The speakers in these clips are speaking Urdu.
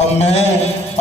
اب میں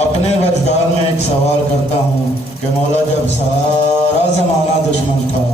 اپنے وجدان میں ایک سوال کرتا ہوں کہ مولا جب سارا زمانہ دشمن تھا،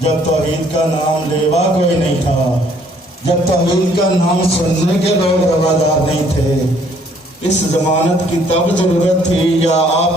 جب توحید کا نام لیوا کوئی نہیں تھا، جب توحید کا نام سننے کے لوگ روادار نہیں تھے، اس ضمانت کی تب ضرورت تھی یا اب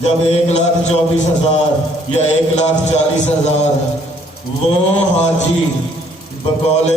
جب 1,24,000 یا 1,40,000 وہ حاجی بقول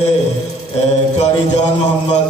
قاری جان محمد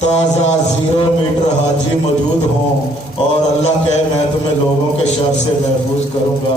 تازہ 0 میٹر حاجی موجود ہوں اور اللہ کہے میں تمہیں لوگوں کے شر سے محفوظ کروں گا؟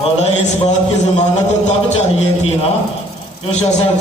مولا اس بات کی ضمانت تو تب چاہیے تھی نا، کیوں شاہ صاحب،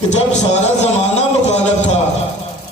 کہ جب سارا زمانہ مخالف تھا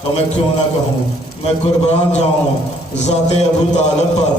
تو میں کیوں نہ کہوں، میں قربان جاؤں ذات ابو طالب پر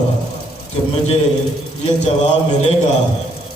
کہ مجھے یہ جواب ملے گا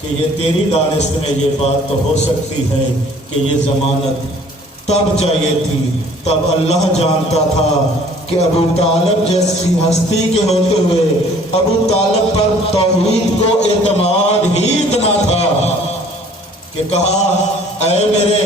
کہ یہ تیری دانست میں یہ بات تو ہو سکتی ہے کہ یہ ضمانت تب چاہیے تھی، تب اللہ جانتا تھا کہ ابو طالب جیسی ہستی کے ہوتے ہوئے ابو طالب پر توحید کو اعتماد ہی اتنا تھا کہ کہا اے میرے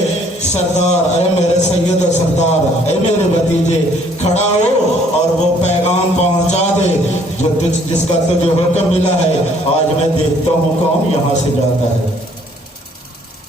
سردار، اے میرے سید و سردار، اے میرے بھتیجے، کھڑا ہو اور وہ پیغام پہنچا دے جو جس کا تجھے حکم ملا ہے، آج میں دیکھتا ہوں کون یہاں سے جاتا ہے۔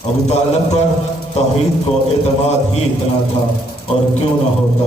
ابو طالب پر توحید کو اعتماد ہی اتنا تھا، اور کیوں نہ ہوتا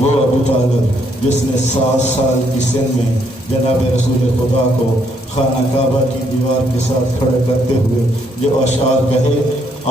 وہ ابو طالب جس نے 7 سال کی سن میں جناب رسول خدا کو خانہ کعبہ کی دیوار کے ساتھ کھڑے کرتے ہوئے جو اشعار کہے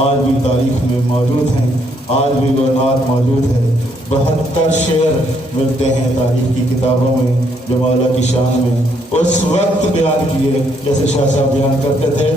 آج بھی تاریخ میں موجود ہیں، آج بھی وہ نعت موجود ہے۔ 72 شعر ملتے ہیں تاریخ کی کتابوں میں جو مولا کی شان میں اس وقت بیان کیے، جیسے شاہ صاحب بیان کرتے تھے،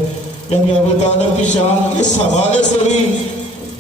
یعنی ابو طالب کی شان اس حوالے سے بھی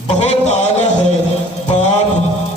بہت اعلیٰ ہے۔ باپ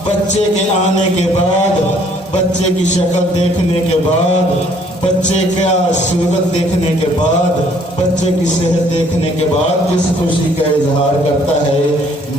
بچے کے آنے کے بعد، بچے کی شکل دیکھنے کے بعد، بچے کا صورت دیکھنے کے بعد، بچے کی صحت دیکھنے کے بعد جس خوشی کا اظہار کرتا ہے،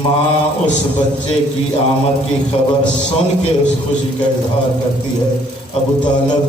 ماں اس بچے کی آمد کی خبر سن کے اس خوشی کا اظہار کرتی ہے۔ ابو طالب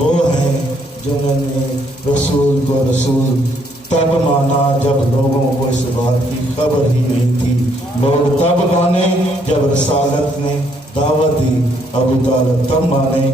وہ ہیں جنہوں نے رسول کو رسول تب مانا جب لوگوں کو اس بات کی خبر ہی نہیں تھی، لوگ تب مانے جب رسالت نے دعوت دی، ابو طالب تب مانے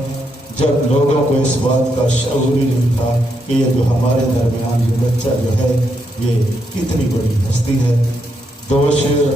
جب لوگوں کو اس بات کا شعور ہی نہیں تھا کہ یہ جو ہمارے درمیان یہ بچہ جو ہے یہ کتنی بڑی ہستی ہے۔ 2 شعر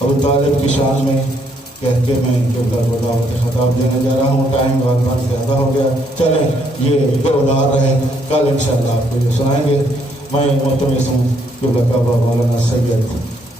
ابو طالب کی شان میں کہہ کے میں قبلہ کو دعوت خطاب دینے جا رہا ہوں۔ ٹائم بہت زیادہ ہو گیا، چلیں یہ 2 لار رہے، کل انشاءاللہ آپ کو یہ سنائیں گے۔ میں ملتمس ہوں قبلہ کعبہ مولانا سید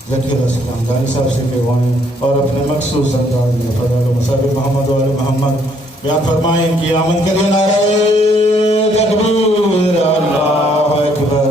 ذکیر اسلام دانی صاحب سے کروائیں اور اپنے مخصوص انداز میں فضائل و مصائب محمد و آل محمد بیان فرمائیں کہ آمن کرے نعرہ تکبیر، اللہ اکبر،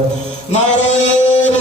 نعرہ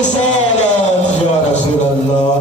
رسالت یا رسول اللہ،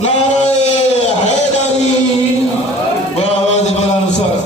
نعرہ حیدری، بآواز بلند سر۔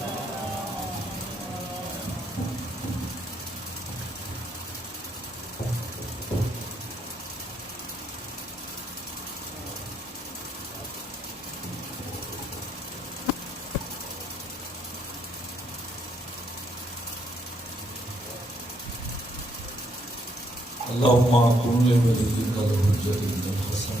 اللهم كن لوليك الحجة بن الحسن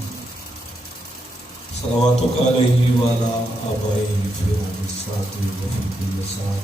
صلواتك عليه وعلى آبائه في يوم الساعة وفي كل ساعة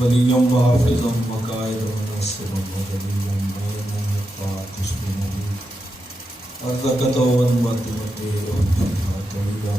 وليا وحافظا وقائدا وناصرا ودليلا معينا حتى تسلمه أرزقك وتمتعه فيها طويلا.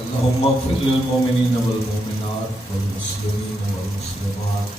اللهم اغفر للمؤمنين والمؤمنات والمسلمين والمسلمات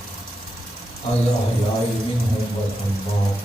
الأحياء منهم والأموات،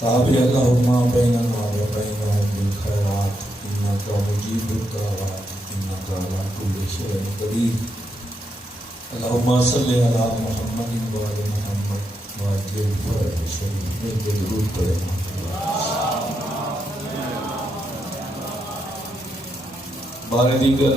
تابع اللهم بيننا وبينهم بالخيرات إنك مجيب الدعوات إنك على كل شيء قدير. اللهم صل على محمد وعلى محمد وعجل فرج شريف میں درود پڑھیں۔ بار دیگر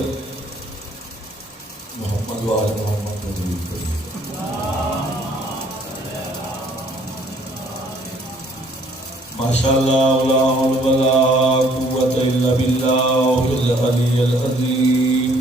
محمد وعلى محمد کو درود پڑھیں۔ ماشاءاللہ لا حول ولا قوت الا باللہ العلی العظیم۔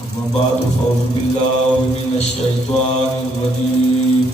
اما بعد فاعوذ باللہ من الشیطان الرجیم،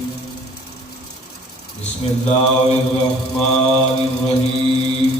بسم اللہ الرحمن الرحیم۔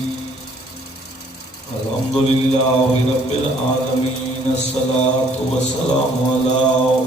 الحمد لله رب العالمين الصلاة والسلام على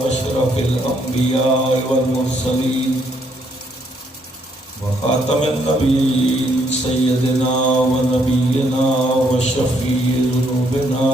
أشرف الأنبياء والمرسلين وخاتم النبيين سيدنا ونبينا وشفيع ذنوبنا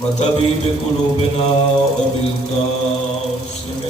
وطبيب قلوبنا أبي القاسم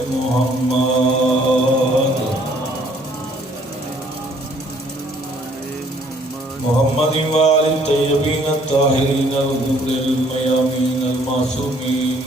محمد وآل الطيبين الطاهرين الغر الميامين المعصومين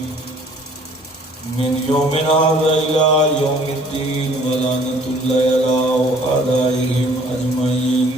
من يومنا هذا إلى يوم الدين ولعنة الله على أعدائهم أجمعين.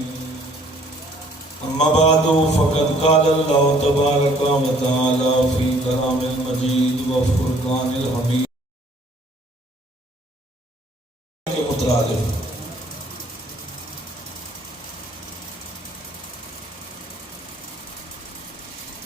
أما بعد فقد قال الله تبارك وتعالى في كلام المجيد وفرقان الحميد کے مترادف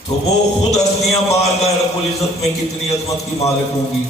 تو وہ خود ہستیاں بارگاہ رب العزت میں کتنی عظمت کی مالک ہوں گی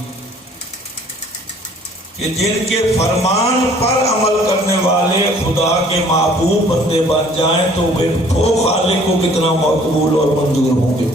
کہ جن کے فرمان پر عمل کرنے والے خدا کے محبوب بندے بن جائیں تو وہ خالق کو کتنا مقبول اور منظور ہوں گے.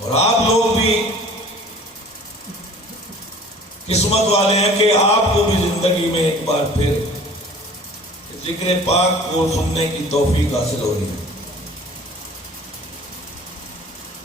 اور آپ لوگ بھی قسمت والے ہیں کہ آپ کو بھی زندگی میں ایک بار پھر ذکر پاک کو سننے کی توفیق حاصل ہو رہی ہے.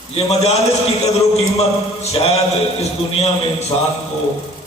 یہ مجالس کی قدر و قیمت شاید اس دنیا میں انسان کو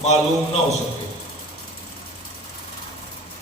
معلوم نہ ہو سکے،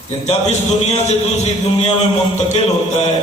لیکن جب اس دنیا سے دوسری دنیا میں منتقل ہوتا ہے،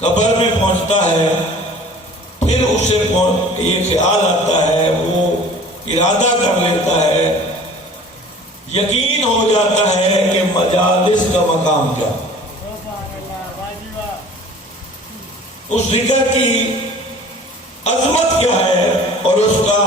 قبر میں پہنچتا ہے، پھر اسے یہ خیال آتا ہے، وہ ارادہ کر لیتا ہے، یقین ہو جاتا ہے کہ مجالس کا مقام کیا، اس ذکر کی عظمت کیا ہے اور اس کا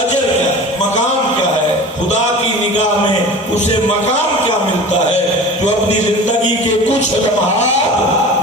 اجر کیا ہے، مقام کیا ہے، خدا کی نگاہ میں اسے مقام کیا ملتا ہے جو اپنی زندگی کے کچھ لمحات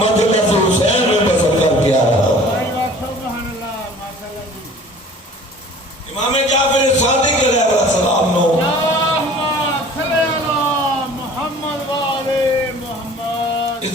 مجلس حسین میں بسر کر کے آیا. امام جعفر صادق علیہ السلام نے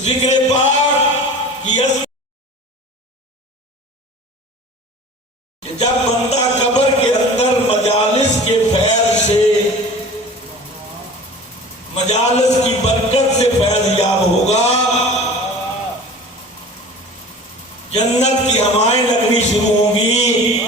ذکر پاک کی عظمت کہ جب بندہ قبر کے اندر مجالس کے فیض سے، مجالس کی برکت سے فیض یاب ہوگا، جنت کی ہوائیں لگنی شروع ہوں گی،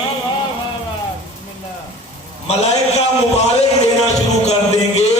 ملائکہ مبارک دینا شروع کر دیں گے،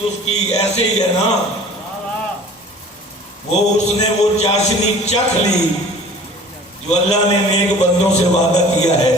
تو اس کی ایسے ہی ہے نا، اس نے وہ چاشنی چکھ لی جو اللہ نے نیک بندوں سے وعدہ کیا ہے،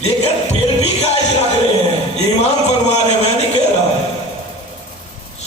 لیکن پھر بھی خواہش رکھ رہے ہیں. یہ امام فرما رہے ہیں، میں نہیں کہہ رہا،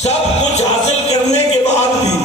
سب کچھ حاصل کرنے کے بعد بھی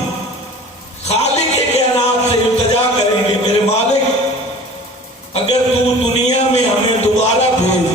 خالق کے کائنات سے التجا کریں گے، میرے مالک اگر تو دنیا میں ہمیں دوبارہ بھیج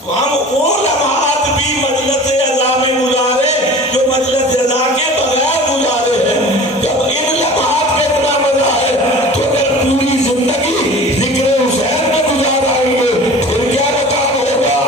تو ہم وہ لمحات بھی مجلس عزا میں گزارے جو مجلس عزا کے بغیر گزارے ہیں. جب ان لمحات کا اتنا مزہ ہے تو اگر پوری زندگی ذکر حسین میں گزار آئیں گے پھر کیا مقام ہوگا.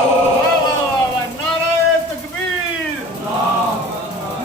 نعرہ تکبیر،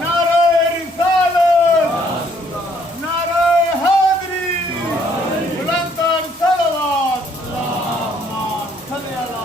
نعرہ رسالت، نعرہ حیدری، بلندتر صلوات، اللہم صلی علی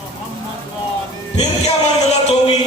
محمد وآلہ. پھر کیا منزلت ہوگی،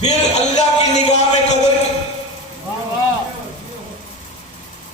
پھر اللہ کی نگاہ میں قدر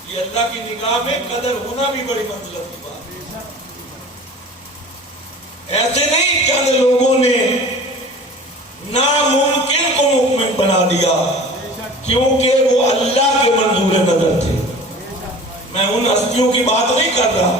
یہ اللہ کی نگاہ میں قدر ہونا بھی بڑی منزلت کی بات ہے. ایسے نہیں چند لوگوں نے ناممکن کو ممکن بنا دیا کیونکہ وہ اللہ کے منظور نظر تھے. میں ان ہستیوں کی بات نہیں کر رہا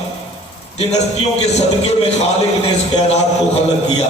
جن ہستیوں کے صدقے میں خالق نے اس کائنات کو خلق کیا،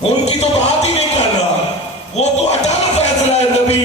ان کی تو بات ہی نہیں کر رہا. وہ تو اٹل فیصلہ ہے، نبی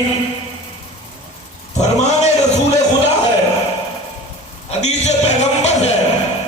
فرمان رسول خدا ہے، حدیث پیغمبر ہے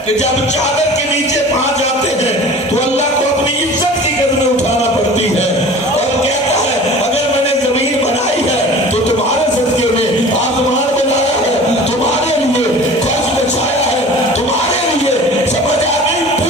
کہ جب چادر کے نیچے پہنچ جاتے ہیں تو اللہ کو اپنی عزت کی قدمیں اٹھانا پڑتی ہے اور کہتا ہے اگر میں نے زمین بنائی ہے تو تمہارے صدقے میں آسمان بنایا ہے، تمہارے لیے فرش بچھایا ہے، تمہارے لیے سمجھ آ گئی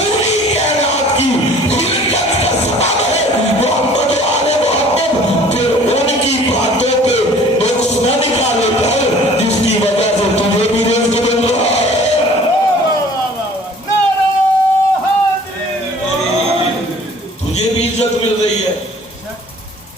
عزت مل رہی ہے،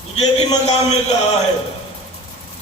تجھے بھی مقام مل رہا ہے۔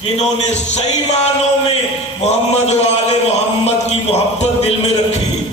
جنہوں نے صحیح معنوں میں محمد و آل محمد کی محبت دل میں رکھی،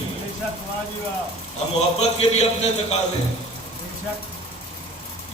ہم محبت کے بھی اپنے تقاضے ہیں۔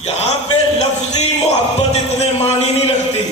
یہاں پہ لفظی محبت اتنے معنی نہیں رکھتی،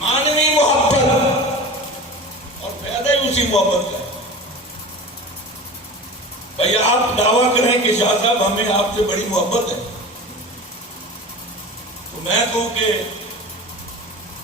معنوی محبت، اور فائدہ ہی اسی محبت کا ہے۔ بھائی آپ دعویٰ کریں کہ شاہ صاحب ہمیں آپ سے بڑی محبت ہے، تو میں کہوں کہ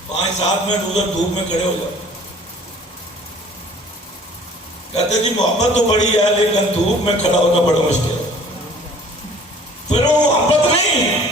5-7 منٹ ادھر دھوپ میں کھڑے ہو جاؤ، کہتے جی محبت تو بڑی ہے لیکن دھوپ میں کھڑا ہونا بڑا مشکل ہے۔ پھر وہ محبت نہیں،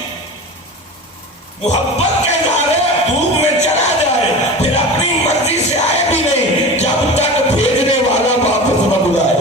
محبت کے نعرے دھوپ میں چلا جائے پھر اپنی مرضی سے آئے بھی نہیں جب تک بھیجنے والا واپس نہ بلائے۔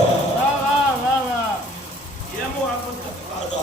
یہ محبت کا تقاضا،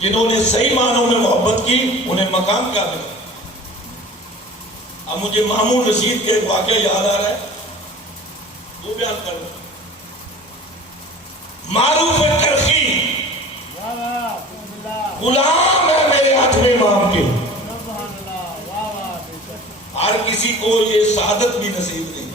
جنہوں نے صحیح معنوں میں محبت کی انہیں مقام کا ملا۔ اب مجھے مامون رشید کے ایک واقعہ یاد آ رہا ہے، وہ بیان کر رہا ہوں۔ معروف کرخی غلام ہے میرے 8ویں امام کے، ہر کسی کو یہ سعادت بھی نصیب نہیں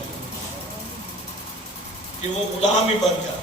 کہ وہ غلام ہی بن جائے۔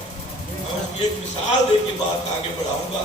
میں اس کی ایک مثال دے کے بات آگے بڑھاؤں گا۔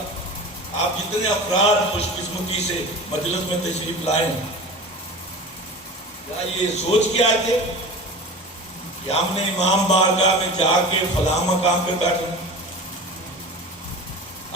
آپ جتنے افراد خوش قسمتی سے مجلس میں تشریف لائے ہیں، کیا یہ سوچ کے آئے تھے کہ ہم نے امام بارگاہ میں جا کے فلاں مقام پہ بیٹھنا؟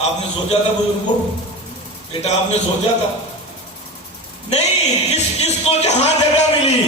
آپ نے سوچا تھا بزرگوں؟ بیٹا آپ نے سوچا تھا؟ نہیں، جس کو جہاں جگہ ملی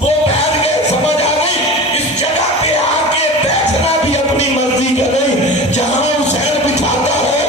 وہ بیٹھ گئے، سمجھ آ گئی؟ اس جگہ پہ آ کے بیٹھنا بھی اپنی مرضی کا نہیں، جہاں حسین بٹھاتا ہے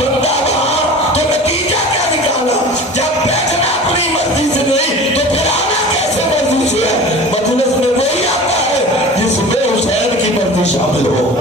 بندہ وہاں، تو نتیجہ کیا نکالا؟ جب بیٹھنا اپنی مرضی سے نہیں تو پھر آنا کیسے مرضی سے ہے؟ مجلس میں وہی آتا ہے جس میں حسین کی مرضی شامل ہو۔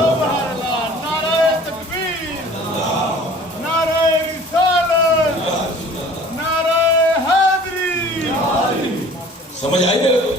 سمجھ آئی میرے کو؟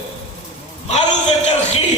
معروف کرخی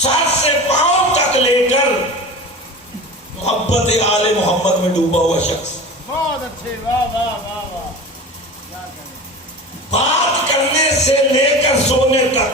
سر سے پاؤں تک لے کر محبت آل محمد میں ڈوبا ہوا شخص، بہت اچھے، واہ واہ واہ واہ، بات کرنے سے لے کر سونے تک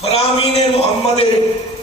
فرامین محمد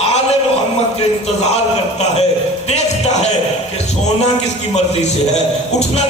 آل محمد کے انتظار کرتا ہے، دیکھتا ہے کہ سونا کس کی مرضی سے ہے، اٹھنا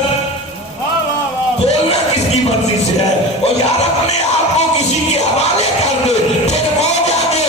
بولنا کس کی مرضی سے ہے، اور یار اپنے آپ کو کسی کے حوالے کر دے، پھر وہ جانے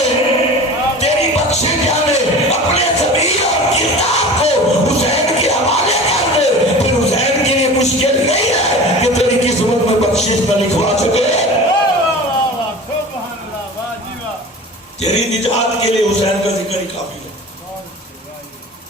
تیری بخشے جانے، اپنے ضمیر اور کردار کو حسین کے حوالے کر دے، پھر حسین کے لیے مشکل نہیں ہے کہ تیری قسمت میں بخشش نہ لکھوا سکے۔ تیری نجات کے لیے حسین کا ذکر ہی کافی ہے۔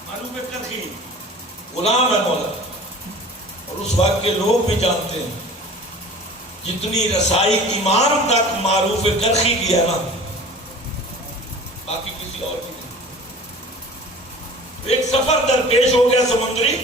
معروف کرخی غلام ہے مولا، اور اس وقت کے لوگ بھی جانتے ہیں جتنی رسائی امام تک معروف کرخی کی ہے نا، باقی کسی اور کی نہیں۔ ایک سفر درپیش ہو گیا سمندری،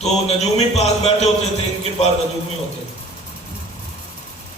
تو نجومی پاس بیٹھے ہوتے تھے، ان کے پاس نجومی ہوتے تھے۔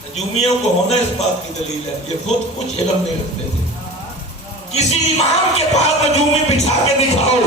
نجومیوں کو ہونا اس بات کی دلیل ہے، یہ خود کچھ علم نہیں رکھتے تھے۔ کسی امام کے پاس نجومی بچھا کے دکھاؤ،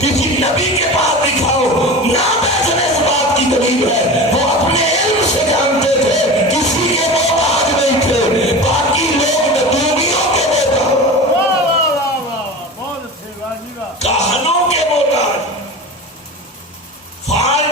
کسی نبی کے پاس دکھاؤ، نہ بیچنے اس بات کی دلیل ہے وہ اپنے علم سے جانتے تھے، کسی کے محتاج نہیں تھے، باقی لوگ نجومیوں کے محتاج، کہانوں کے محتاج، فال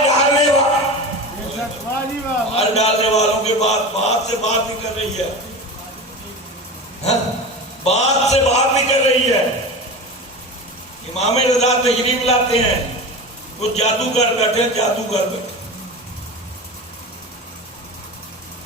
ڈالنے والوں کے بعد بات سے بات نہیں کر رہی ہے، بات سے بات نہیں کر رہی ہے۔ امام رضا تشریف لاتے ہیں، وہ جادوگر بیٹھے، جادوگر بیٹھے،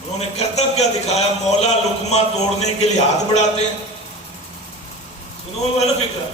انہوں نے کرتب کیا دکھایا؟ مولا لقمہ توڑنے کے لیے ہاتھ بڑھاتے ہیں، انہوں نے فکر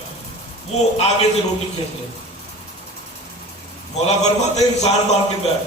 وہ آگے سے روٹی کھینچ لے، مولا فرماتے انسان بان کے بیٹھ،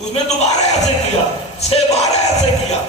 اس نے دوبارہ ایسے کیا، 6 بار ایسے کیا،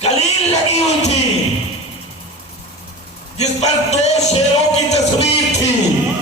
کلیل لگی ہوئی تھی جس پر 2 شیروں کی تصویر تھی،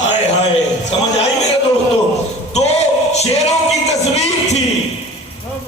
ہائے ہائے، سمجھ آئی میرے دوستو؟ 2 شیروں کی تصویر تھی،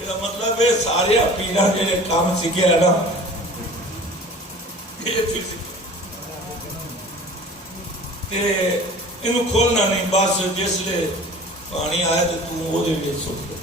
یہ مطلب ہے سارے پیرا جڑے کام سیکھے ہے نا یہ پھر تے اینو کھولنا نہیں، بس جس لے پانی آیا تو تم وہ دے وچ سٹ دے،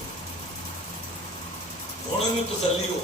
ہن اینو تسلی ہو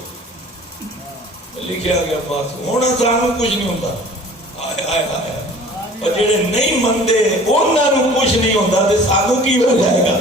لکھیا گیا بس ہن سانو کچھ نہیں ہوندا، ہائے ہائے ہائے، اور جڑے نہیں مندے انہاں نوں کچھ نہیں ہوندا تے سانو کی ہو جائے گا؟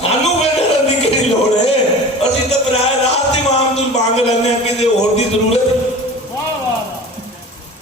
سانو ویڈن دی کہڑی لوڑ ہے؟ اسی تے براہ راست امام تو مانگ رہنے ہیں کسی اور دی ضرورت ہے۔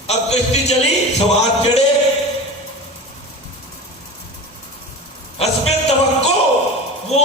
اب کشتی چلی، سوار چڑھے، حسب توقع وہ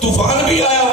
طوفان بھی آیا،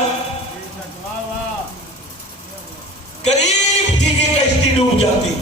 قریب تھی کہ کشتی ڈوب جاتی،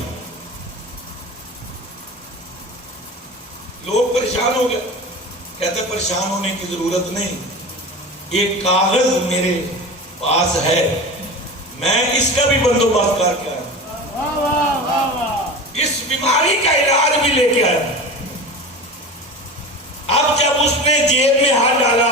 لوگ پریشان ہو گئے۔ کہتے پریشان ہونے کی ضرورت نہیں، ایک کاغذ میرے پاس ہے، میں اس کا بھی بندوبست کر کے آیا، اس بیماری کا علاج بھی لے کے آیا۔ اب جب اس نے جیب میں ہاتھ ڈالا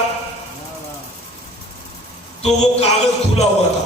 تو وہ کاغذ کھلا ہوا تھا،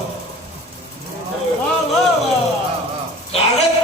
کاغذ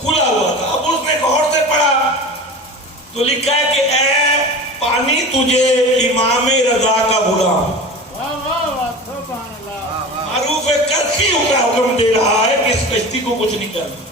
کھلا ہوا تھا۔ اب اس نے غور سے پڑھا تو لکھا ہے کہ اے پانی تجھے امام رضا کا غلام معروف کرخی کا حکم دے رہا ہے کہ اس کشتی کو کچھ نہیں کرنا۔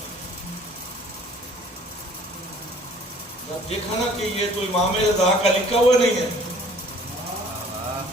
جب دیکھا نا کہ یہ تو امام رضا کا لکھا ہوا نہیں ہے،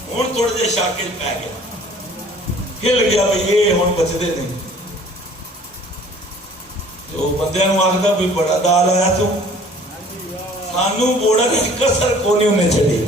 ہوں تھوڑے جے شاکل پہ گیا، ہل گیا بھئی یہ ہوں بچدے نہیں۔ جو بندے نو آخدا بھی بڑا دال آیا تو سانو بوڑا کی کسر کونی انہیں چڑی،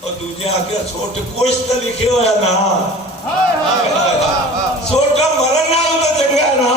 اور دوجے آکے سوٹ کوشت لکھے ہویا نا، سوٹا مرن نہ ہوتا چنگا ہے نا،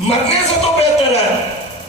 مرنے سے تو بہتر ہے۔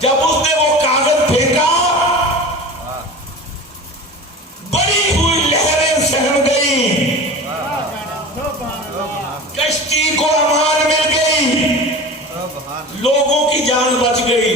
جب اس نے وہ کاغذ پھینکا بڑی ہوئی لہریں سہم گئی، کشتی کو امان مل گئی، لوگوں کی جان بچ گئی۔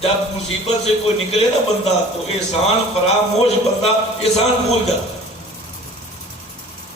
جب مصیبت سے کوئی نکلے نا بندہ تو احسان فراموش بندہ احسان بھول جاتا،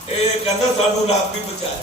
اے کہتا سانو رب بھی بچایا،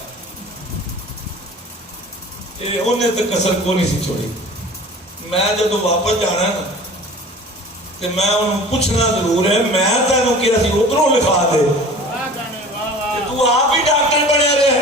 اے انہیں تو کسر کو نہیں سی چھوڑی۔ میں جدو واپس جانا ہے نا تو میں انہوں پوچھنا ضرور ہے، میں تینوں کہ اسی ادھروں لکھا دے کہ تو آپ ہی ڈاکٹر بنے رہے،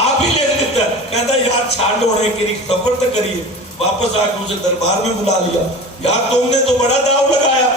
آپ ہی لکھ دیتا ہے۔ کہتا یار چھاڑ ہونے کی سفر تو کریے، واپس آ کے اسے دربار میں بلا لیا، یار تم نے تو بڑا داؤ لگایا،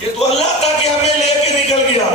یہ تو اللہ تھا کہ ہمیں لے کے نکل گیا۔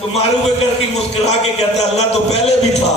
تو معروف کرخی مسکرا کے کہتا ہے اللہ تو پہلے بھی تھا،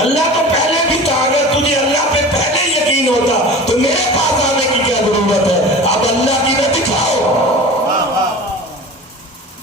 اللہ تو پہلے بھی تھا۔ اگر تجھے اللہ پہ پہلے یقین ہوتا تو میرے پاس آنے کی کیا ضرورت ہے؟ اب اللہ کی نہ دکھاؤ،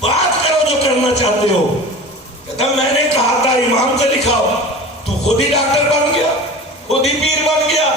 بات کرو جو کرنا چاہتے ہو۔ کہتا میں نے کہا تھا امام سے لکھاؤ، تو خود ہی ڈاکٹر بن گیا، خود ہی پیر بن گیا،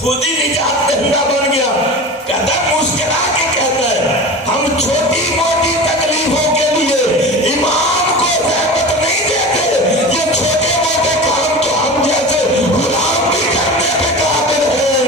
خود ہی نجات دہندہ بن گیا۔ کہتا مسکرا کے کہتا ہے ہم چھوٹی موٹی تکلیفوں کے لیے امام کو زحمت نہیں دیتے، یہ چھوٹے موٹے کام تو ہم جیسے غلام بھی کرنے پہ قادر ہیں۔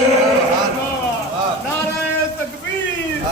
نعرہ تکبیر،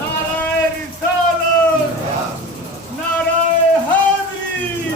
نعرہ رسالت، نعرہ حاضری،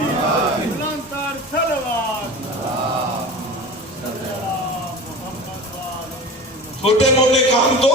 بلندتر صلوات۔ چھوٹے موٹے کام تو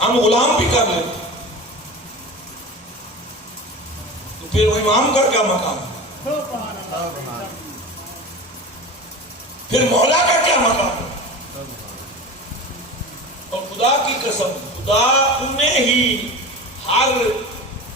ہم غلام بھی کر لیتے، تو پھر وہ امام کا کیا مقام، پھر مولا کا کیا مقام؟ اور خدا کی قسم خدا انہیں ہی ہر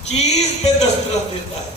چیز پہ دسترس دیتا ہے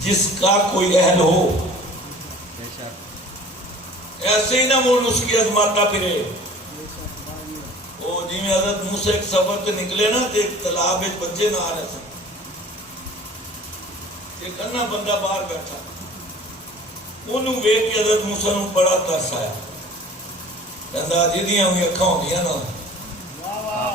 جس کا کوئی اہل ہو۔ ایسے ہی نہ وہ نسخی ازماتا پھرے، وہ جی میں حضرت موسیٰ ایک سفر تے نکلے نا تے ایک تالاب ایک بچے نہ آ رہے سن، ایک انہا بندہ باہر بیٹھا، انہوں ویک کے حضرت موسیٰ نوں بڑا ترس آیا، کہندا جی دیاں ہوئی اکھاں ہوندیاں نا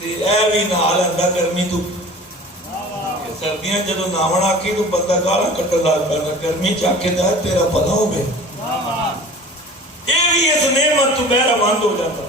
تے اے بھی نال اندا گرمی تو سردیاں جدو ناون آکی تو بندہ گالا کٹن لگ پیا، گرمی چاکے دا تیرا پتہ ہو گئے، اے بھی اس نعمت تو بہرا بند ہو جاتا.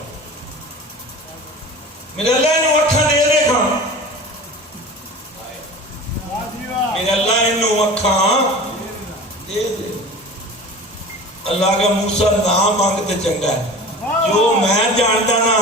میرے اللہ انہوں اکھاں دے دے کھاں, میرے اللہ انہوں اکھاں دے دے. اللہ کا موسیٰ نام مانگتے چنگا ہے. جو میں جانتا نا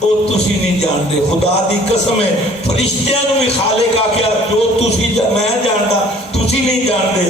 وہ تسی نہیں جانتے. خدا دی قسم ہے, فرشتیاں نو بھی خالق آکھیا جو تسی میں جانتا تسی نہیں جانتے.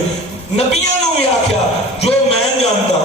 نبیاں نو بھی آکھیا جو میں جانتا.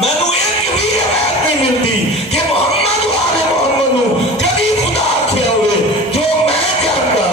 میں نو ایک بھی روایت نہیں ملتی کہ محمد و آل محمد نو کبھی خدا آکھیا ہوئے جو میں جانتا.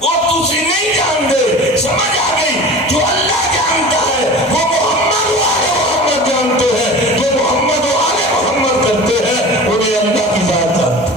وہ تسی نہیں جانتے. سمجھ آ گئی؟ جو اللہ جانتا ہے وہ محمد و آل محمد جانتے ہیں. جو محمد و آل محمد کرتے ہیں انہیں اللہ کی ذات جانتے.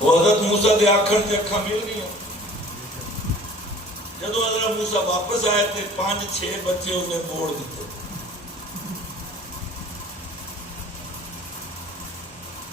وہ حضرت موسیٰ دے آکھن تے اکھاں مل گئیں. جدو حضرت موسیٰ واپس آئے تھے 5-6 بچے انہیں موڑ دیتے.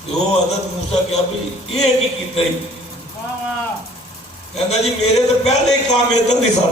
جو حضرت موسیٰ کیا بھی یہ کی کیتا ہی کہنا جی میرے تو پہلے ہی کام ادھر نہیں سن.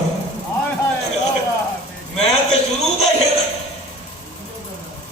میں تو شروع دا ہی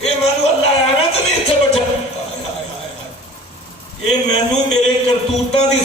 یہ مینو اللہ آیا تو نہیں اتنے بیٹھا. یہ مینو میرے کرتوتاں دی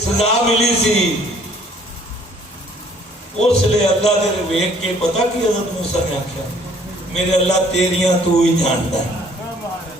سزا ملی سی. اس لیے اللہ دے ویکھ کے پتہ کی حضرت موسیٰ نے آکھیا میرے اللہ تیریاں تو ہی جانتا ہے.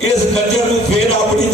اس کنجر نو پھر اپنی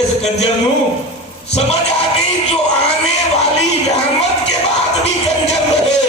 اس کنجر نو سمجھ آ گئی جو آنے والی رحمت کے بعد بھی کنجر رہے,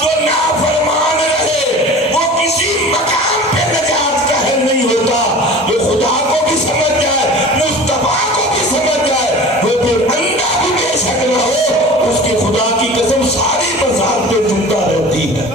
جو نافرمان رہے, وہ کسی مقام پہ نجات کا حل نہیں ہوتا. جو خدا کو بھی سمجھ جائے, مصطفیٰ کو بھی سمجھ جائے, وہ پھر اندھا بھی بے شک نہ ہو, اس کی خدا کی قسم ساری بساط پہ جھوٹا رہتی ہے,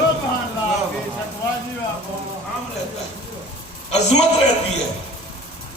عظمت رہتی ہے.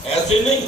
ایسے نہیں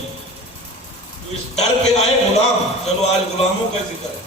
تو اس در پہ آئے غلام. چلو آج غلاموں کا ذکر ہے,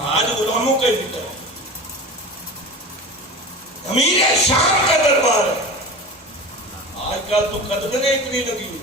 آج غلاموں کا ذکر ہے. امیر شام کا دربار ہے. آج کل تو قدریں اتنی لگی ہوئی,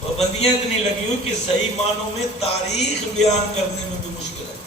پابندیاں اتنی لگی ہوئی کہ صحیح معنوں میں تاریخ بیان کرنے میں بھی مشکل ہے.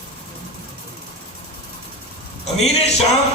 امیر شام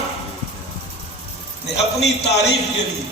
نے اپنی تعریف کے لیے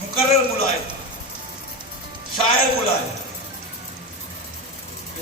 مقرر بلائے, شاعر بلائے.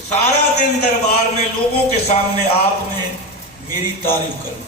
سارا دن دربار میں لوگوں کے سامنے آپ نے میری تعریف کرنی.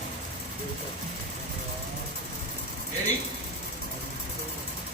میری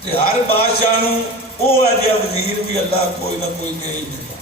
ہر بادشاہ نو وہ ہے جب وزیر بھی اللہ کوئی نہ کوئی دے ہی دیتا.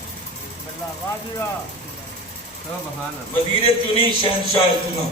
وزیر چنی شہنشاہ چنا.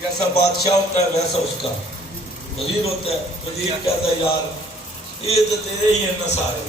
جیسا بادشاہ ہوتا ہے ویسا اس کا وزیر ہوتا ہے. وزیر کہتا ہے یار یہ تو تیرے ہی ہیں نا سارے.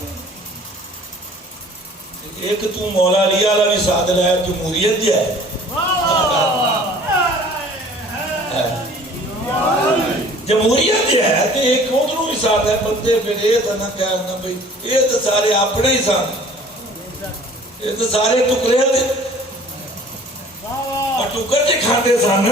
ایک تو مولا علی والا بھی ساتھ لایا جمہوریت جو ہے جمہوریت جو ہے تو ایک ادھروں بھی ساتھ ہے. بندے پھر یہ تو نہ کہنا بھائی یہ تو سارے اپنے ہی سن, یہ تو سارے ٹکرے تھے اور ٹکر کے کھاتے سن.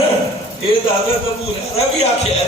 یہ تو حضرت ابو ہریرہ بھی آکھیا ہے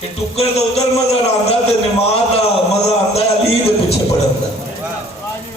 کہ ٹکر تو ادھر مزہ آتا ہے نماز کا مزہ آتا ہے علی کے پیچھے پڑھن کا.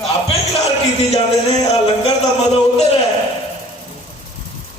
آپ اقرار کیتی جاتے ہیں لنگر کا مزہ ادھر ہے,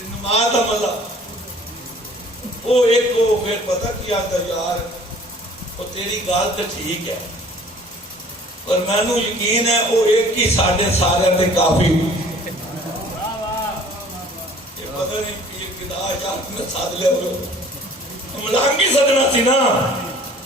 نماز کا مزہ وہ ایک کو. پھر پتہ کیا آتا یار وہ تیری گال تو ٹھیک ہے پر مینو یقین ہے وہ ایک ہی ساڑھے سارے میں کافی. یہ پتہ نہیں کہ یار میں ساتھ لے ہوئے ملانگی سجنا سی نا.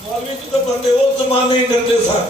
مولوی تو بندے وہ زمانے ہی ڈرتے سن,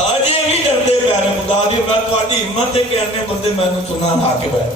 آج یہ بھی ڈرتے پیارے خدا دی. میں تھوڑی ہمت ہے کہ انے بندے میں نے سنا آ کے بیٹھ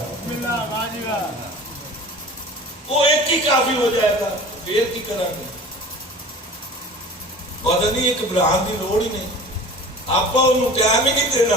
وہ ایک ہی کافی ہو جائے گا. پھر کی کریں گے پتہ نہیں ایک برہان کی لوڑ ہی نہیں. آپ انہوں ٹائم ہی نہیں دینا.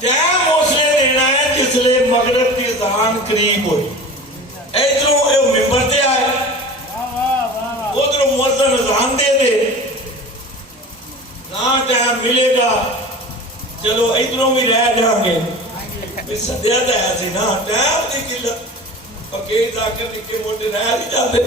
ٹائم اس لیے دینا ہے جس لیے مغرب کی اذان قریب ہوئی. ادھروں ممبر تے آئے ادھروں مؤذن اذان دے دے نہ ٹائم ملے گا. چلو ادھروں بھی رہ جائیں گے سدیا تو ایسی نا ٹائم کی قلت پکے جا کر نکے موٹے رہ نہیں جاتے.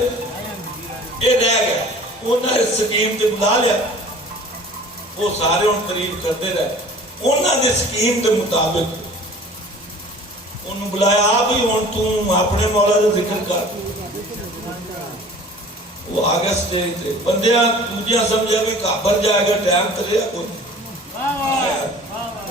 یہ رہ گیا انہیں اس سکیم سے بلا لیا وہ سارے ہوں تعریف کرتے رہے. انہوں نے سکیم کے مطابق انہوں بلایا آپ ہی ہوں تم اپنے مولا کا ذکر کر. وہ آگے سٹیج تے بندیاں دوجیاں سمجھا بھی کابر جائے گا ٹائم تے رہا کوئی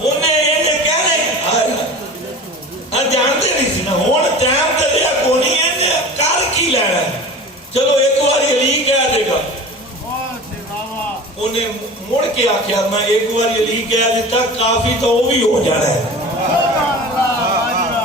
انہیں یہ کہنے جانتے نہیں سی نا ہوں ٹائم تے رہا کوئی انہیں کر کی لینا. چلو ایک بار علی کہہ دے گا. انہیں مڑ کے آخیا میں ایک بار علی کہہ دیتا کافی تو وہ بھی ہو جانا ہے.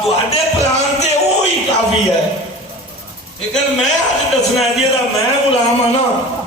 تواڈے پلان تے وہ ہی کافی ہے. لیکن میں آج دسنا ہے جیسا میں غلام ہاں نا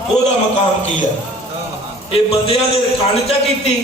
وہ دا مقام کی ہے. یہ بندیاں دے کان چا کیتی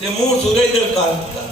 تے منہ سورج دے کان کیتا.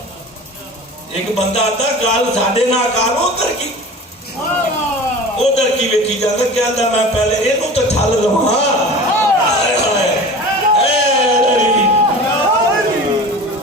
ایک بندہ آتا گال ساڈے نال کار ادھر کی ادھر کی ویکھی جاتا کہتا میں پہلے اینوں تے ٹھل لواں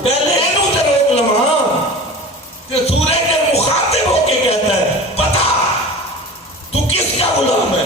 پہلے اینوں تے روک لواں. تے سورج کے مخاطب ہو کے کہتا ہے پتا تو کس کا غلام ہے,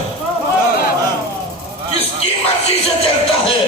کس کی مرضی سے چلتا ہے,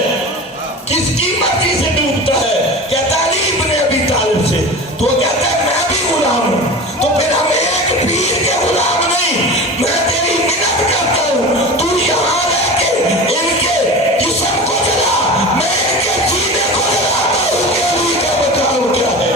کس کی مرضی سے ڈوبتا ہے. کہتا علی ابن ابی طالب سے. تو کہتا ہے میں بھی غلام ہوں. تو پھر ہم ایک پیر کے غلام نہیں. میں تیری منت کرتا ہوں تو یہاں رہ کے ان کے جسم کو جلا میں ان کے سینے کو جلاتا ہوں کہ علی کا مقام کیا ہے.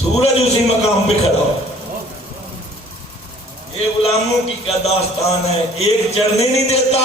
سورج اسی مقام پہ کھڑا ہو. یہ غلاموں کی کیا داستان ہے. ایک چڑھنے نہیں دیتا.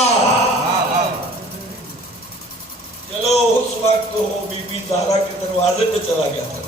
چلو اس وقت وہ بی بی زہرا کے دروازے پہ چلا گیا تھا.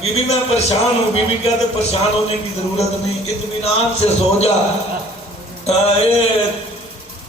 بی بی میں پریشان ہوں. بی بی کہتے پریشان ہونے کی ضرورت نہیں, اطمینان سے سو جا.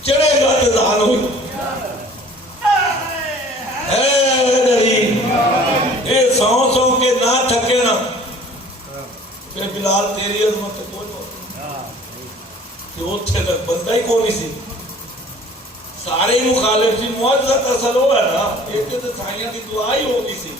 چڑھے گا تو دان ہوئی یہ سو سو کے نہ تھکے نا پھر بلال تیری عظمت کوئی اتنے تک بندہ ہی کوئی سی. سارے مخالف سی. معجزہ اصل ہوا ہے نا ایک تو سائیاں کی دعا ہی ہو گئی سی.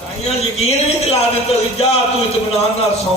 سائیاں یقین بھی دلا دیتا سی جا تو اطمینان نہ سو.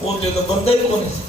وہ تو بندہ ہی کوئی سی.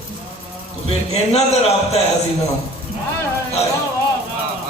تو پھر اینا تو رابطہ ہے سی نا,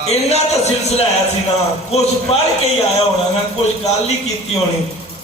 اینا تو سلسلہ ہے سی نا. کچھ پڑھ کے ہی آیا ہونا نا, کچھ گل ہی کیتی ہونی.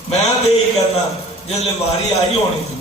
میں تو یہی کرنا جس لئے باری آئی ہونی تھی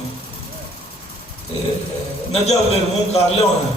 نجب پھر منہ کر لے ہونا.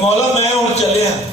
مولا میں ہوں چلے ہیں.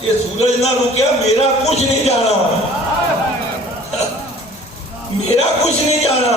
یہ سورج نہ رکیا میرا کچھ نہیں جانا, میرا کچھ نہیں جانا.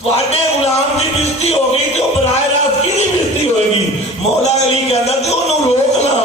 تواڈے غلام کی بےزتی ہو گئی تو براہ راست کی نہیں بےزتی ہوئے گی. مولا علی کہتا تو انہوں روکنا.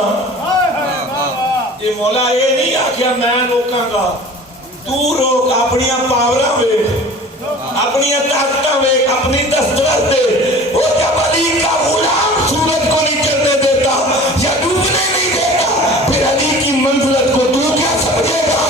یہ مولا یہ نہیں آخیا میں روکاں گا. تو روک اپنی پاوراں ویکھ, اپنی طاقتاں ویکھ, اپنی دسترس دے. وہ جب علی کا غلام سورج کو نہیں چڑھنے دیتا یا ڈوبنے نہیں دیتا پھر علی کی منزلت کو تو کیا سمجھے گا.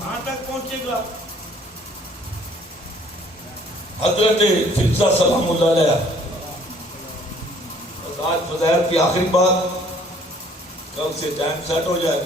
کہاں تک پہنچے گا. حضرت فضہ سلام اللہ علیہ. آج فضائل کی آخری بات, کل سے ٹائم سیٹ ہو جائے.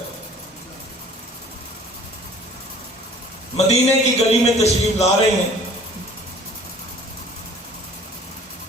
مدینے کی گلی میں تشریف لا رہے ہیں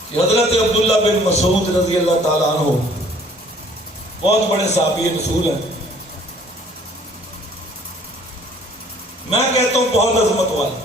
کہ حضرت عبداللہ بن مسعود رضی اللہ تعالیٰ عنہ بہت بڑے صحابی رسول ہیں. میں کہتا ہوں بہت عظمت والے.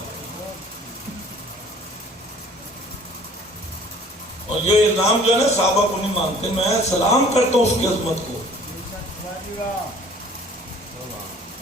اور یہ نام جو ہے نا صحابہ کو نہیں مانتے. میں سلام کرتا ہوں اس کی عظمت کو.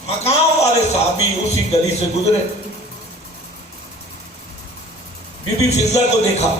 مقام والے صحابی اسی گلی سے گزرے. بی بی فضہ کو دیکھا.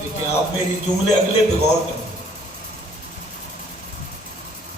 لیکن آپ میری جملے اگلے پہ غور کریں.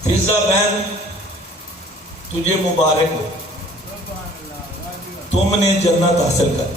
فضہ بہن تجھے مبارک ہو, تم نے جنت حاصل کر.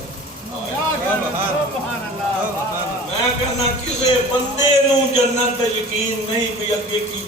میں کہنا کسے بندے نو جنت یقین نہیں بھی اگے کی.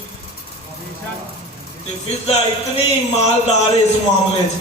فضہ اتنی مالدار ہے اس معاملے سے.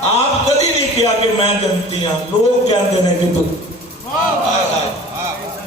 آپ کدی نہیں کیا کہ میں جنتی ہوں. لوگ کہتے ہیں کہ تو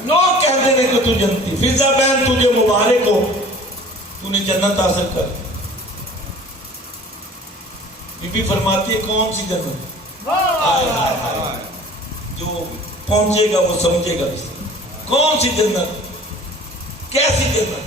لوگ کہتے ہیں کہ تو جنتی. فضہ بہن تجھے مبارک ہو, تو نے جنت حاصل کر. بی بی فرماتی ہے کون سی جنت. جو پہنچے گا وہ سمجھے گا. کون سی جنت؟ کیسی جنت؟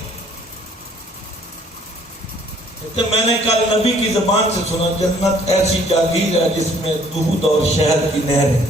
کہتے میں نے کل نبی کی زبان سے سنا جنت ایسی جاگیر ہے جس میں دودھ اور شہد کی نہر ہے.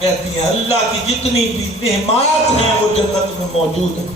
کہتی ہیں اللہ کی جتنی بھی نعمات ہیں وہ جنت میں موجود ہیں.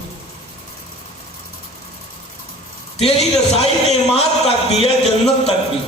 تیری رسائی نعمات تک بھی ہے، جنت تک بھی.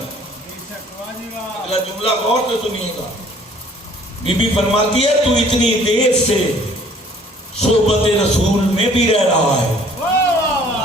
اگلا جملہ غور سے سنیے گا. بی بی فرماتی ہے تو اتنی دیر سے صحبت رسول میں بھی رہ رہا ہے،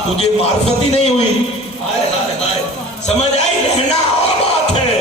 تجھے معرفت ہی نہیں ہوئی. ہائے ہائے ہائے، سمجھ آئی؟ رہنا اور بات ہے،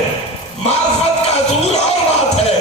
معرفت کا حصول اور بات ہے.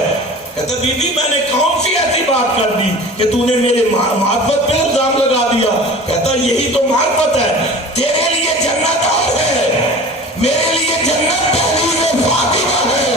کہتا بی بی میں نے کون سی ایسی بات کر دی کہ تو نے میرے معرفت پہ الزام لگا دیا؟ کہتا یہی تو معرفت ہے. تیرے لیے جنت اور ہے، میرے لیے جنت تحریر فاطمہ ہے،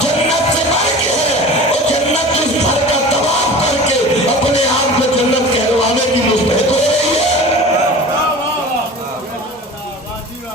جنت سے بڑھ کے ہے. اور جنت جس گھر کا طواف کر کے اپنے آپ میں جنت کہلوانے کی مستحق ہو رہی ہے.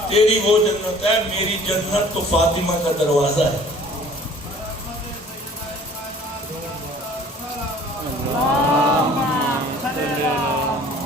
تیری وہ جنت ہے، میری جنت تو فاطمہ کا دروازہ ہے.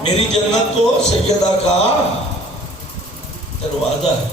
میری جنت تو سیدہ کا دروازہ ہے،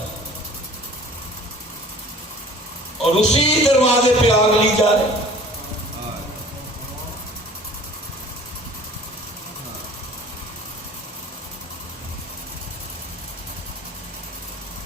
اور اسی دروازے پہ آگ لی جا رہی.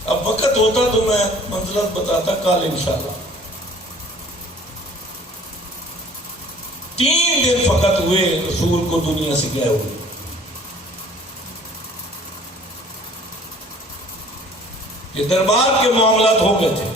اب وقت ہوتا تو میں منزلت بتاتا کل انشاءاللہ. 3 دن فقط ہوئے رسول کو دنیا سے گئے ہوئے. یہ دربار کے معاملات ہو گئے تھے،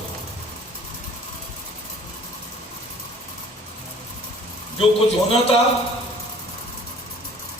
جو کچھ ہونا تھا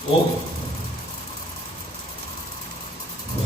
ہو گیا.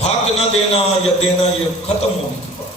حق نہ دینا یا دینا یہ ختم ہو گئی بات.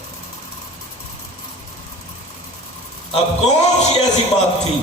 اب کون سی ایسی بات تھی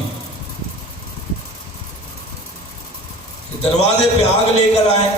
کہ دروازے پہ آگ لے کر آئے؟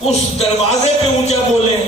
اس دروازے پہ اونچا بولیں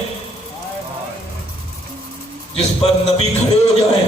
جس پر نبی کھڑے ہو جائیں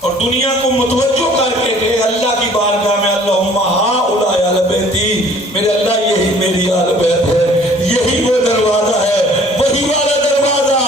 اور دنیا کو متوجہ کر کے گئے اللہ کی بارگاہ میں اللہم ہؤلاء اہل بیتی، میرے اللہ یہی میری اہل بیت ہے، یہی وہ دروازہ ہے، وہی والا دروازہ.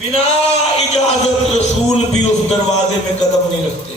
بنا اجازت رسول بھی اس دروازے میں قدم نہیں رکھتے.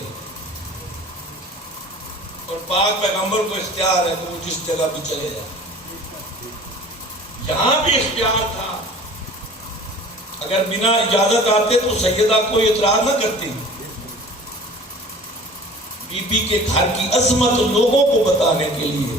اور پاک پیغمبر کو اختیار ہے تو وہ جس جگہ بھی چلے جائے. یہاں بھی اختیار تھا، اگر بنا اجازت آتے تو سیدہ کوئی اعتراض نہ کرتی. بی بی کے گھر کی عظمت لوگوں کو بتانے کے لیے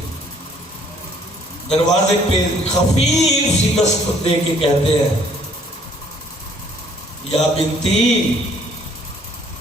دروازے پہ خفیف سی دستک دے کے کہتے ہیں یا بنتی،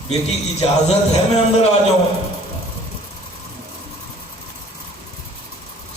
بیٹی اجازت ہے میں اندر آ جاؤں؟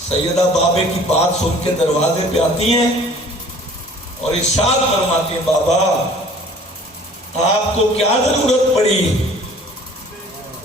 سیدہ بابے کی بات سن کے دروازے پہ آتی ہیں اور ارشاد فرماتی ہیں بابا آپ کو کیا ضرورت پڑی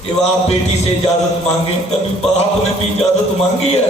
کہ وہ آپ بیٹی سے اجازت مانگیں؟ کبھی باپ نے بھی اجازت مانگی ہے؟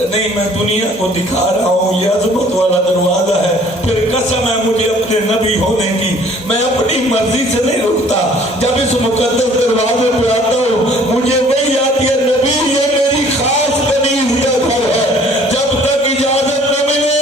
نہیں، میں دنیا کو دکھا رہا ہوں یہ عظمت والا دروازہ ہے. پھر قسم ہے مجھے اپنے نبی ہونے کی، میں اپنی مرضی سے نہیں رکتا. جب اس مقدس دروازے پہ آتا ہوں مجھے وہی آتی ہے نبی یہ میری خاص کنیز کا گھر ہے، جب تک اجازت نہ ملے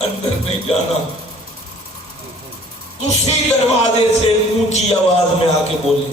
اندر نہیں جانا. اسی دروازے سے اونچی آواز میں آ کے بولے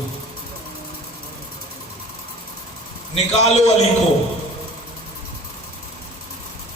نکالو علی کو.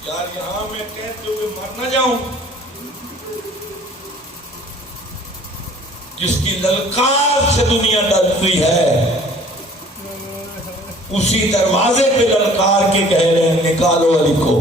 یار یہاں میں کہتے ہوئے مر نہ جاؤں. جس کی للکار سے دنیا ڈرتی ہے اسی دروازے پہ للکار کے کہہ رہے ہیں نکالو علی کو.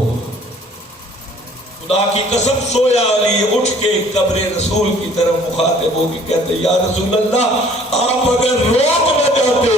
خدا کی قسم سویا علی اٹھ کے قبر رسول کی طرف مخاطب ہو کے کہتے یا رسول اللہ آپ اگر روک نہ جاتے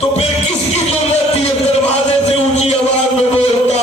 تو پھر کس کی ضرورت تھی دروازے سے اونچی آواز میں بولتا.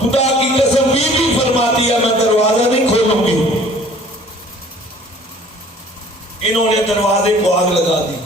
خدا کی قسم بھی فرماتی ہے میں دروازہ نہیں کھولوں گی. انہوں نے دروازے کو آگ لگا دی.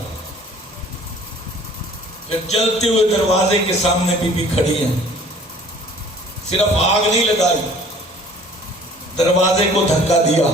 پھر جلتے ہوئے دروازے کے سامنے بی بی کھڑی ہیں. صرف آگ نہیں لگائی، دروازے کو دھکا دیا،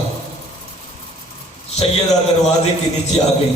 سیدہ دروازے کے نیچے آ گئی۔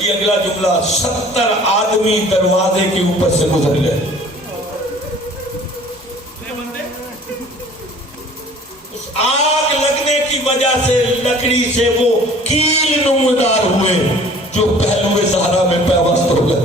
جی اگلا جملہ، 70 آدمی دروازے کے اوپر سے گزر گئے۔ اس آگ لگنے کی وجہ سے لکڑی سے وہ کیل نمودار ہوئے جو پہلوئے زہرا میں پیوست ہو گئے۔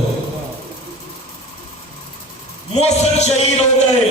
محسن شہید ہو گئے۔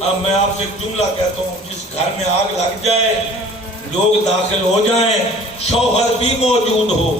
اب میں آپ سے ایک جملہ کہتا ہوں، جس گھر میں آگ لگ جائے، لوگ داخل ہو جائیں، شوہر بھی موجود ہو،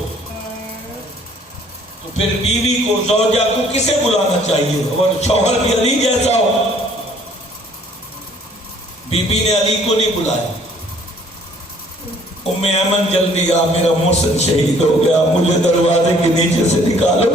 تو پھر بیوی کو، زوجہ کو کسے بلانا چاہیے؟ اور شوہر بھی علی جیسا ہو۔ بی بی نے علی کو نہیں بلایا، ام ایمن جلدی آ، میرا محسن شہید ہو گیا، مجھے دروازے کے نیچے سے نکالو۔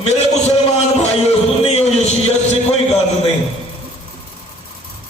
میرے مسلمان بھائیوں، سنی ہو یہ شیعت سے کوئی غرض نہیں۔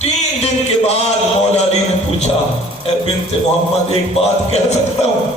3 دن کے بعد مولا علی نے پوچھا، اے بنت محمد ایک بات کہہ سکتا ہوں؟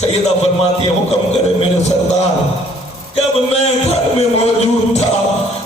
سیدہ فرماتی ہے، حکم کرے میرے سردار۔ جب میں گھر میں موجود تھا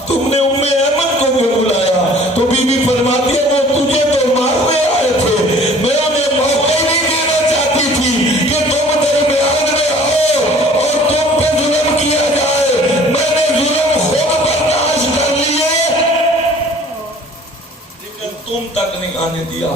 تم نے ام ایمن کو کیوں بلایا؟ تو بی بی فرماتی ہے، وہ تجھے تو مارنے آئے تھے، میں انہیں موقع ہی نہیں دینا چاہتی تھی کہ تم درمیان میں آؤ اور تم پہ ظلم کیا جائے۔ میں نے ظلم خود برداشت کر لیے لیکن تم تک نہیں آنے دیا۔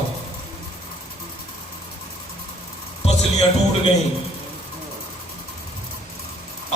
پسلیاں ٹوٹ گئیں۔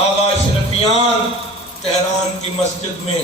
آغا اشرفیان تہران کی مسجد میں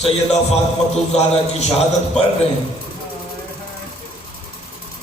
سیدہ فاطمہ الزہرا کی شہادت پڑھ رہے ہیں۔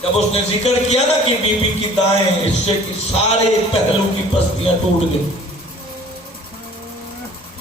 جب اس نے ذکر کیا نا کہ بی بی کی دائیں حصے کی سارے پہلو کی پستیاں ٹوٹ گئی،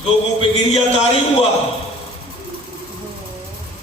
لوگوں پہ گریہ طاری ہوا،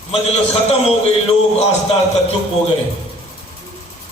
مجلس ختم ہو گئی، لوگ آہستہ آہستہ چپ ہو گئے۔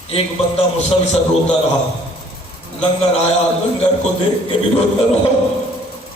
ایک بندہ مسلسل روتا رہا، لنگر آیا، لنگر کو دیکھ کے بھی روتا رہا۔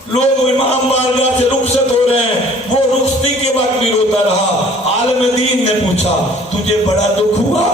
لوگ امام بارگاہ سے رخصت ہو رہے ہیں، وہ رخصتی کے وقت بھی روتا رہا۔ عالم دین نے پوچھا، تجھے بڑا دکھ ہوا؟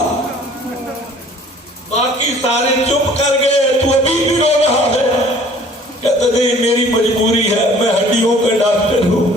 باقی سارے چپ کر گئے، تو ابھی بھی رو رہا ہے؟ کہتا نہیں، میری مجبوری ہے، میں ہڈیوں کا ڈاکٹر ہوں۔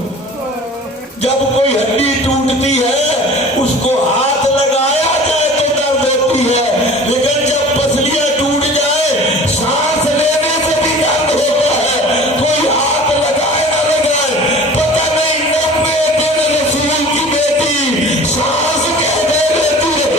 جب کوئی ہڈی ٹوٹتی ہے اس کو ہاتھ لگایا جائے تو درد ہوتی ہے، لیکن جب پسلیاں ٹوٹ جائے سانس لینے سے بھی درد ہوتا ہے۔ کوئی ہاتھ لگائے نہ لگائے، پتہ نہیں 90 دن رسول کی بیٹی سانس کہتے رہتی ہے۔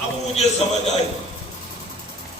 اب مجھے سمجھ آئی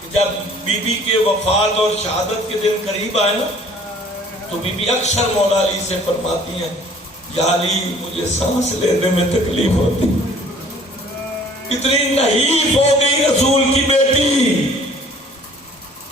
کہ جب بی بی کے وفات اور شہادت کے دن قریب آئے نا، تو بی بی اکثر مولا علی سے فرماتی ہیں، یا علی مجھے سانس لینے میں تکلیف ہوتی، اتنی نحیف ہو گئی رسول کی بیٹی۔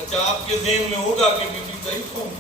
اچھا آپ کے ذہن میں ہوگا کہ بی بی ضعیف ہوں،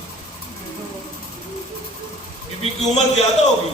بی بی کی عمر زیادہ ہوگی۔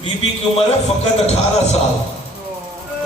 بی بی کی عمر ہے فقط 18 سال۔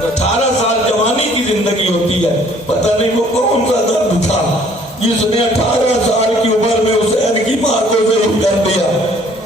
18 سال جوانی کی زندگی ہوتی ہے، پتہ نہیں وہ کون سا درد تھا جس نے 18 سال کی عمر میں حسین کی ماں کو ضرور کر دیا۔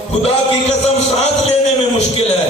خدا کی قسم سانس لینے میں مشکل ہے،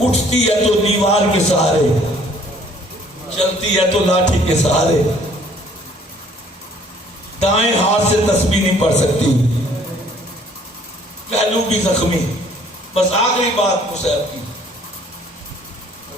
اٹھتی ہے تو دیوار کے سہارے، چلتی ہے تو لاٹھی کے سہارے، دائیں ہاتھ سے تسبیح نہیں پڑھ سکتی، پہلو بھی زخمی۔ بس آخری بات مصعب کی،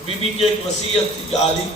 بی بی کی ایک وصیت تھی، یا علی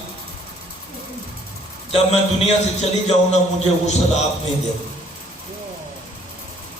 جب میں دنیا سے چلی جاؤں نا، مجھے غسل آپ نہیں دے۔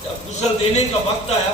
جب غسل دینے کا وقت آیا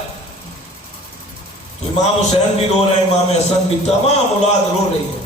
تو امام حسین بھی رو رہے ہیں، امام حسن بھی، تمام اولاد رو رہی ہے۔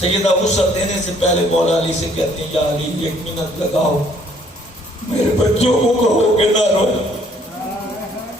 سیدہ غسل دینے سے پہلے مولا علی سے کہتے ہیں، یا علی 1 منٹ لگاؤ، میرے بچوں کو کہو کہ نہ روئے،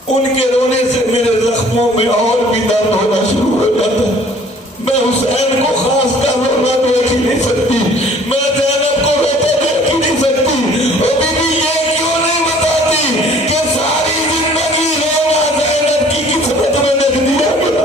ان کے رونے سے میرے زخموں میں اور بھی درد ہونا شروع ہو جاتا ہے۔ میں حسین کو خاص کر رونا دیکھ ہی نہیں سکتی، میں زینب کو روتے دیکھ ہی نہیں سکتی۔ اور بی بی یہ کیوں نہیں بتاتی کہ ساری زندگی رونا زینب کی قسمت میں لکھ دیا گیا؟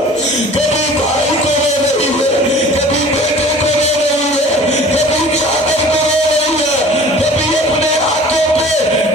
کبھی بھائی کو رو رہی ہے، کبھی بیٹے کو رو رہی ہے، کبھی چادر کو رو رہی ہے، کبھی اپنے ہاتھوں پہ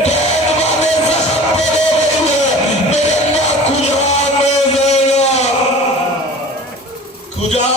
قید والے زخم پہ رو رہی ہے۔ میرے اللہ کھجا میں زینب، کھجا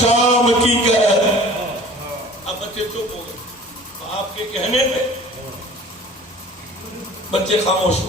شام کی قید۔ اب بچے چپ بچے خاموش ہو.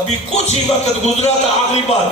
ابھی کچھ ہی وقت گزرا تھا، آخری بار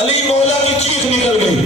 علی مولا کی چیخ نکل گئی.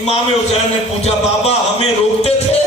امام حسین نے پوچھا بابا ہمیں روکتے تھے،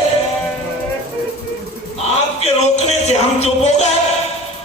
آپ کے روکنے سے ہم چپ ہو گئے،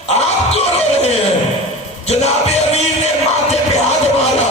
آپ کیوں رو رہے ہیں؟ جناب امیر نے ماتھے پہ ہاتھ مارا،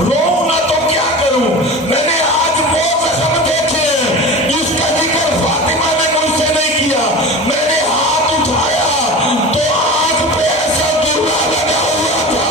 رو نہ تو کیا کروں، میں نے آج وہ زخم دیکھے ہیں جس کا ذکر فاطمہ نے مجھ سے نہیں کیا. میں نے ہاتھ اٹھایا تو آنکھ پہ ایسا گرنا لگا ہوا تھا،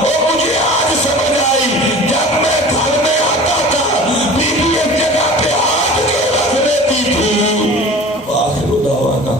اور مجھے آج سمجھ آئی جب میں گھر میں آتا تھا بیوی ایک جگہ پہ ہاتھ کے رکھ لیتی تھی. وآخر دعوانا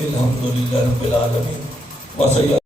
الحمدللہ رب العالمین. وصلی